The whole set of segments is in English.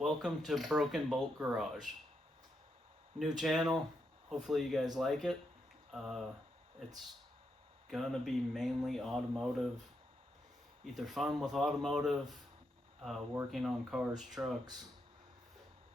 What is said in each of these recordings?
Welcome to Broken Bolt Garage. New channel. Hopefully you guys like it. It's gonna be mainly automotive, either fun with automotive, working on cars, trucks,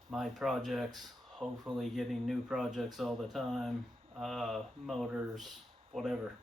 my projects, hopefully getting new projects all the time, motors, whatever.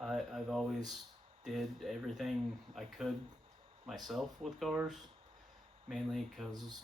I've always did everything I could myself with cars, mainly because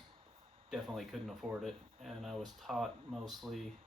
definitely couldn't afford it, and I was taught mostly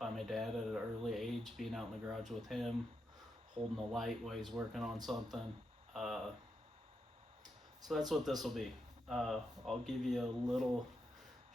by my dad at an early age, being out in the garage with him, holding the light while he's working on something. Uh, so that's what this will be. I'll give you a little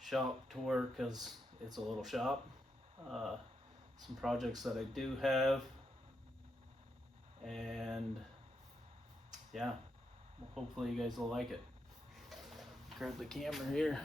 shop tour because it's a little shop. Uh, some projects that I do have, and yeah, hopefully you guys will like it. Grab the camera here.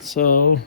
So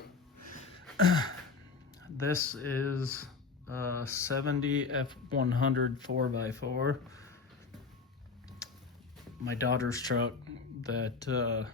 this is a 70 F100 4x4. My daughter's truck that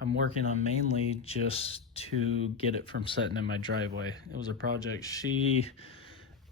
I'm working on mainly just to get it from sitting in my driveway. It was a project she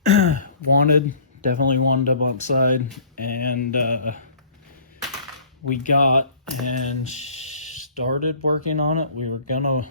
definitely wanted up on side, and we got and started working on it. We were gonna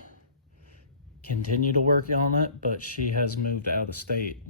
continue to work on it, but she has moved out of state.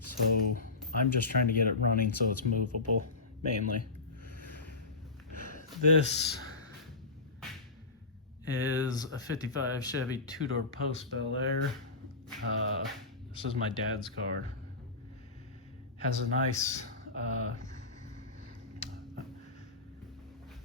So I'm just trying to get it running so it's movable, mainly. This is a 55 Chevy two-door Post Bel Air. This is my dad's car. Has a nice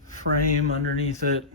frame underneath it,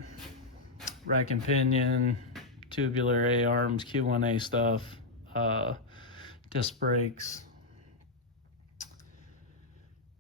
rack and pinion, tubular A-arms, Q1A stuff, disc brakes.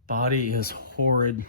Body is horrid,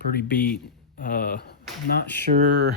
pretty beat. Not sure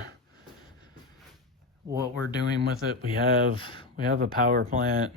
what we're doing with it. We have a power plant,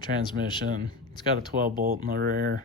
transmission. It's got a 12 bolt in the rear.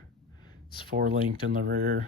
It's 4-linked in the rear.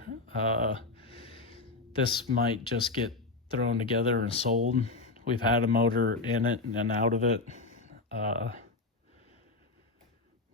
This might just get thrown together and sold. We've had a motor in it and out of it.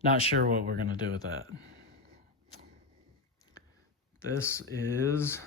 Not sure what we're gonna do with that. This is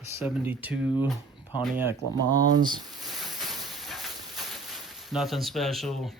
a 72 Pontiac Le Mans. Nothing special.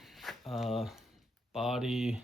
Body,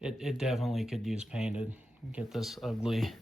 it definitely could use painted. Get this ugly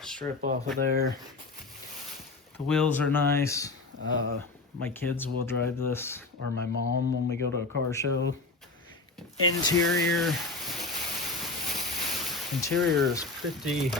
strip off of there. The wheels are nice. My kids will drive this, or my mom, when we go to a car show. Interior is pretty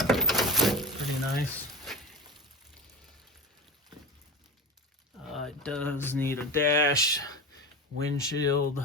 nice. It does need a dash, windshield,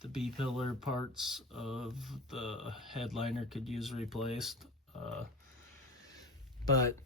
the B-pillar parts of the headliner could use replaced. But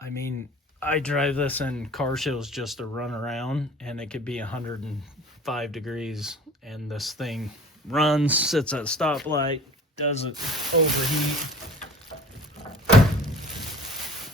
I mean, I drive this in car shows just to run around, and it could be 105 degrees, and this thing runs, sits at a stoplight, doesn't overheat.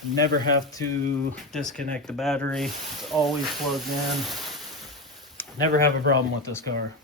Never have to disconnect the battery. It's always plugged in. Never have a problem with this car.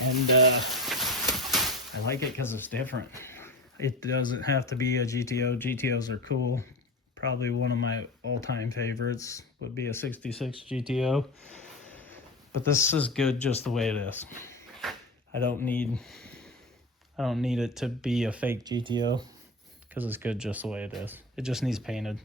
And I like it because it's different. It doesn't have to be a GTO. GTOs are cool. Probably one of my all-time favorites would be a 66 GTO. But this is good just the way it is. I don't need it to be a fake GTO because it's good just the way it is. It just needs painted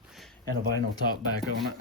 and a vinyl top back on it.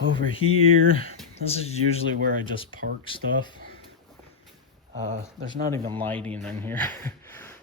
Over here, this is usually where I just park stuff. There's not even lighting in here.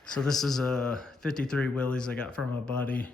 So this is a 53 Willys I got from a buddy.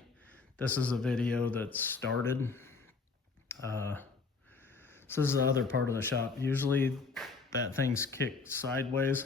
This is a video that started. So this is the other part of the shop. Usually that thing's kicked sideways,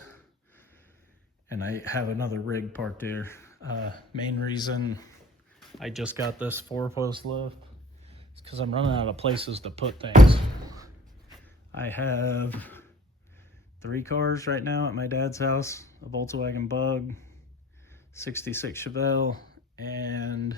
and I have another rig parked there. Main reason I just got this 4-post lift is because I'm running out of places to put things. I have 3 cars right now at my dad's house: a Volkswagen Bug, 66 Chevelle, and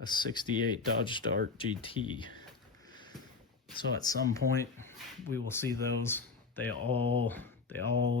a 68 Dodge Dart GT. So at some point we will see those. They all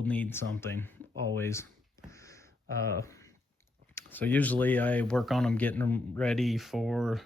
need something, always. So usually I work on them, getting them ready for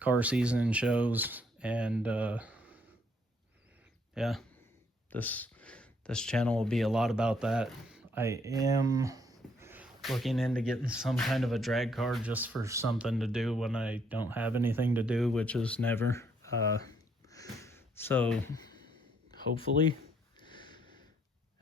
car season shows, and yeah, this channel will be a lot about that. I am looking into getting some kind of a drag car just for something to do when I don't have anything to do, which is never. So hopefully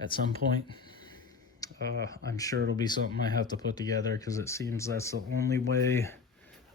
at some point, I'm sure it'll be something I have to put together, because it seems that's the only way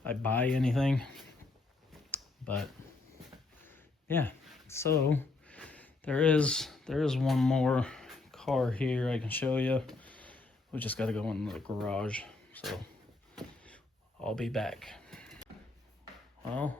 I buy anything. But yeah, so there is one more car here I can show you. We just got to go in the garage, so I'll be back. Well,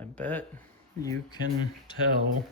I bet you can tell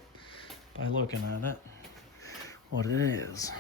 by looking at it what it is.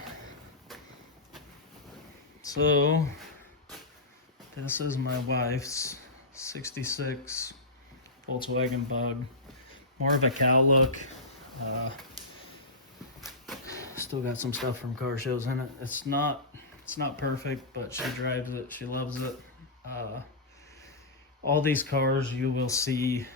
So this is my wife's 66 Volkswagen Bug. More of a cow look. Still got some stuff from car shows in it. It's not perfect, but she drives it. She loves it. All these cars you will see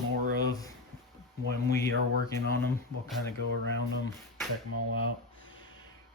more of when we are working on them. We'll kind of go around them, check them all out.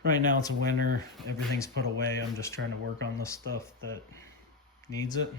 Right now it's winter, everything's put away. I'm just trying to work on the stuff that needs it.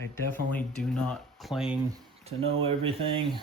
I definitely do not claim to know everything.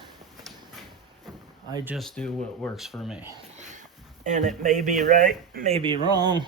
I just do what works for me. And it may be right, may be wrong.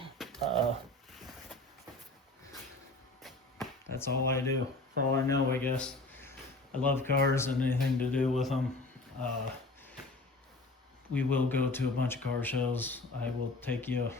That's all I do. That's all I know, I guess. I love cars and anything to do with them. We will go to a bunch of car shows. I will take you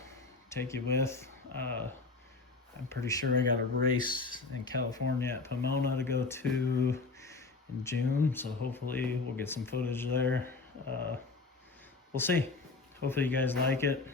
with. I'm pretty sure I got a race in California at Pomona to go to in June, so hopefully we'll get some footage there. We'll see. Hopefully you guys like it.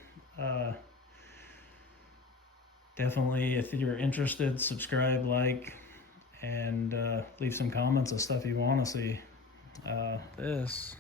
Definitely, if you're interested, subscribe, like, and leave some comments of stuff you want to see. This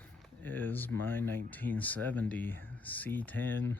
is my 1970 C10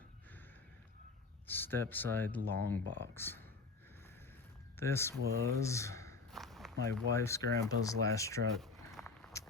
step-side long box. This was my wife's grandpa's last truck,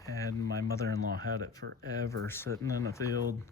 and my mother-in-law had it forever sitting in a field,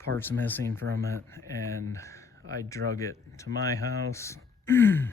parts missing from it, and I drug it to my house and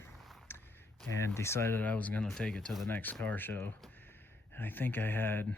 decided I was going to take it to the next car show. And I think I had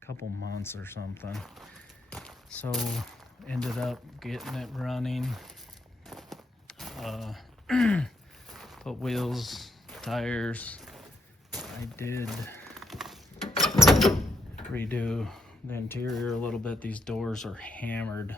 a couple months or something, so ended up getting it running. Put wheels, tires. I did redo the interior a little bit. These doors are hammered.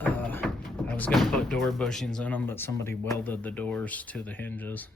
I was gonna put door bushings in them, but somebody welded the doors to the hinges.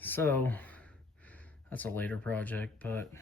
So that's a later project, but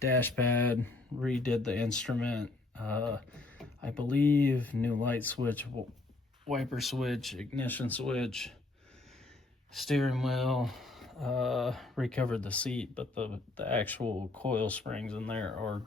dash pad, redid the instrument. I believe new light switch, wiper switch, ignition switch, steering wheel, recovered the seat, but the actual coil springs in there are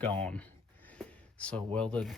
gone. So welded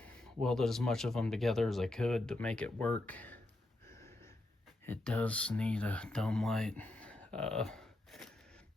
as much of them together as I could to make it work. It does need a dome light,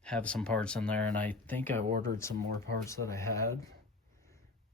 have some parts in there, and I think I ordered some more parts that I had.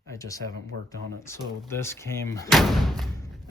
I just haven't worked on it. So this came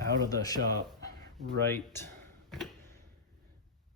out of the shop right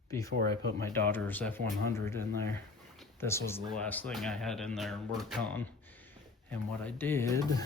before I put my daughter's F100 in there. This was the last thing I had in there and worked on. And what I did,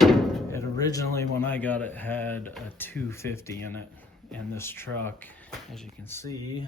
it originally, when I got it, had a 250 in it. And this truck, as you can see,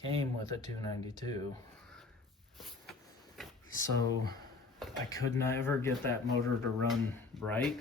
came with a 292. So I could never get that motor to run right.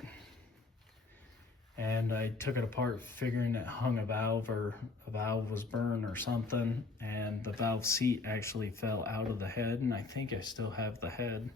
And I took it apart figuring it hung a valve, or a valve was burned or something, and the valve seat actually fell out of the head, and I think I still have the head.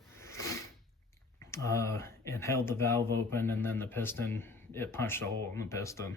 and held the valve open, and then the piston, it punched a hole in the piston.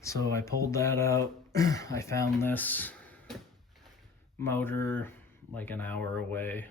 So I pulled that out. I found this motor like an hour away,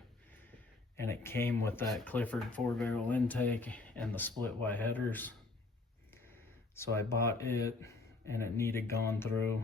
and it came with that Clifford 4-barrel intake and the split Y headers. So I bought it, and it needed gone through.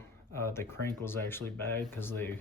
The crank was actually bad because they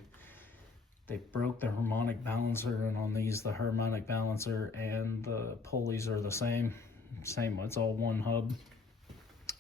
broke the harmonic balancer, and on these the harmonic balancer and the pulleys are the same. It's all one hub,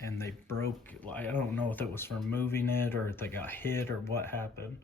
and they broke. I don't know if it was from moving it or if they got hit or what happened,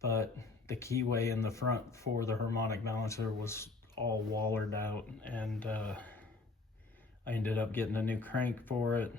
but the keyway in the front for the harmonic balancer was all wallered out, and I ended up getting a new crank for it,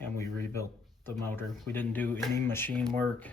and we rebuilt the motor. We didn't do any machine work.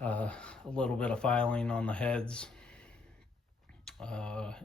A little bit of filing on the heads,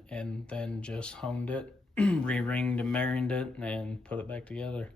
and then just honed it, re-ringed and marined it, and put it back together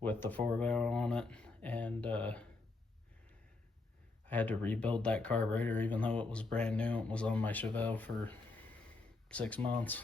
with the 4-barrel on it. And I had to rebuild that carburetor, even though it was brand new. It was on my Chevelle for 6 months.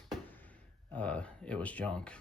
It was junk.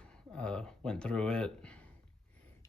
Went through it,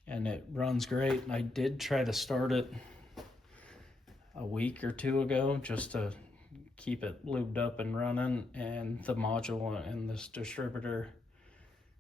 and it runs great. I did try to start it a week or two ago just to keep it lubed up and running, and the module in this distributor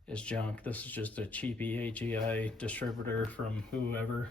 is junk. This is just a cheapy AGI distributor from whoever.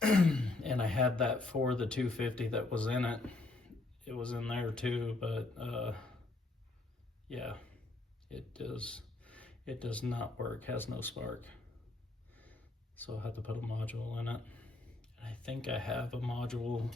And I had that for the 250 that was in it. It was in there too, but yeah, it does not work, has no spark. So I had to put a module in it. I think I have a module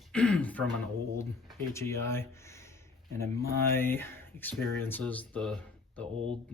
from an old AGI, and in my experiences, the old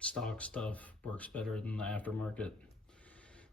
stock stuff works better than the aftermarket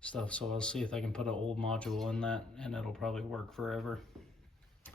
stuff. So I'll see if I can put an old module in that, and it'll probably work forever.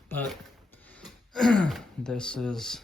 But this is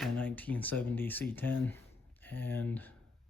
a 1970 C10, and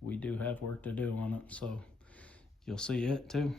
we do have work to do on it, so you'll see it too.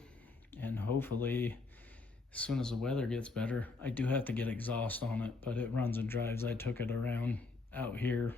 And hopefully, as soon as the weather gets better, I do have to get exhaust on it, but it runs and drives. I took it around out here,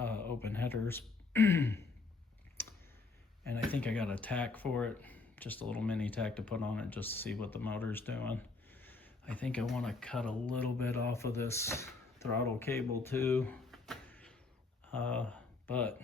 open headers, and I think I got a tack for it, just a little mini tack to put on it just to see what the motor's doing. I think I want to cut a little bit off of this throttle cable too, but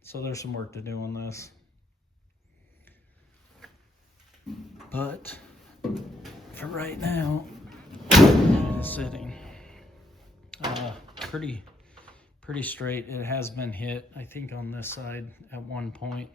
so there's some work to do on this. But for right now, it is sitting pretty straight. It has been hit, I think, on this side at one point,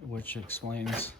which explains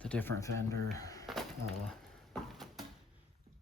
the different fender.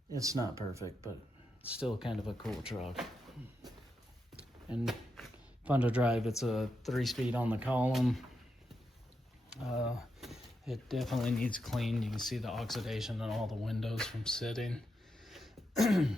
It's not perfect, but still kind of a cool truck and fun to drive. It's a 3-speed on the column. It definitely needs cleaned. You can see the oxidation on all the windows from sitting.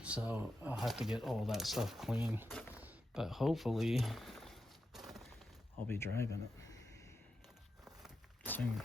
So I'll have to get all that stuff clean, but hopefully I'll be driving it soon.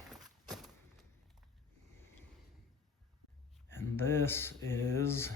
And this is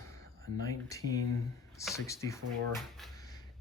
a 1964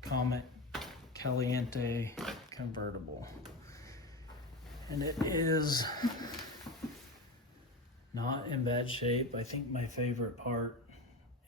Comet Caliente convertible. And it is not in bad shape. I think my favorite part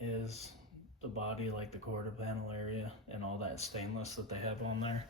is the body, like the quarter panel area and all that stainless that they have on there.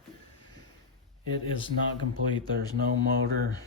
It is not complete. There's no motor,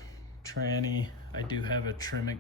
tranny. I do have a Tremec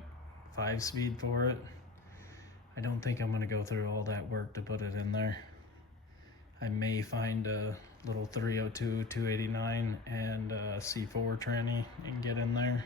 5-speed for it. I don't think I'm going to go through all that work to put it in there. I may find a little 302, 289 and a C4 tranny and get in there.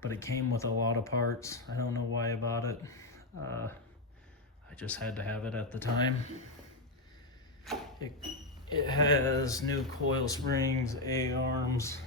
But it came with a lot of parts. I don't know why I bought it. I just had to have it at the time. It has new coil springs, A-arms,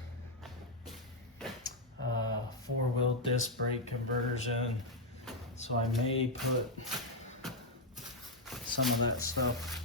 4-wheel disc brake conversion. So I may put some of that stuff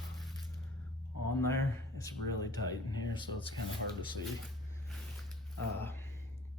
on there. It's really tight in here, so it's kind of hard to see.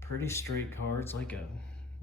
Pretty straight car. It's like a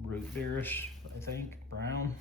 root beerish, I think, brown.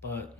But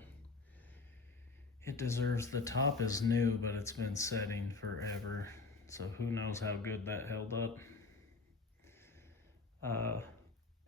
it it deserves. The top is new, but it's been setting forever, so who knows how good that held up.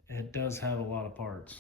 It does have a lot of parts,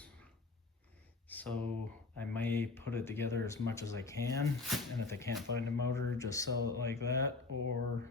so I may put it together as much as I can, and if I can't find a motor, just sell it like that, or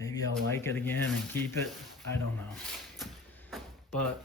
maybe I'll like it again and keep it. I don't know, but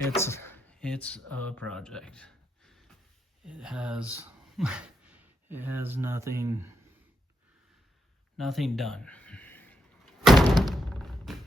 it's a project. It has nothing done.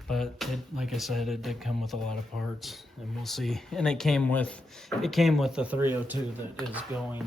But it, like I said, it did come with a lot of parts, and we'll see. And it came with the 302 that is going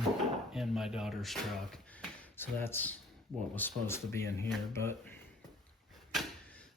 in my daughter's truck. So that's what was supposed to be in here, but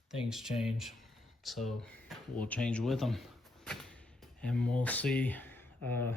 things change. So we'll change with them, and we'll see. We'll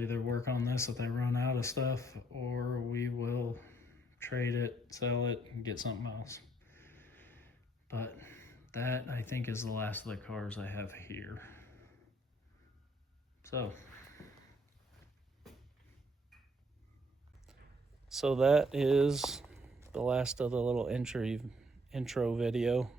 either work on this if I run out of stuff, or we will trade it, sell it, and get something else. But that, I think, is the last of the cars I have here. So that is the last of the little intro video.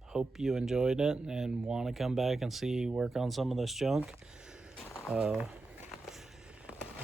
Hope you enjoyed it and want to come back and see work on some of this junk.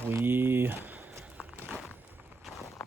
We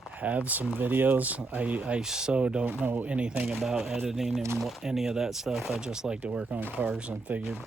have some videos. I so don't know anything about editing and any of that stuff. I just like to work on cars and figured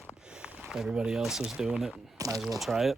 everybody else is doing it, might as well try it.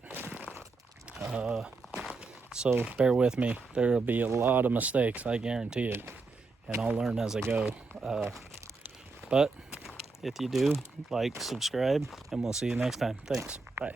So bear with me. There will be a lot of mistakes, I guarantee it, and I'll learn as I go. But if you do, like, subscribe, and we'll see you next time. Thanks. Bye.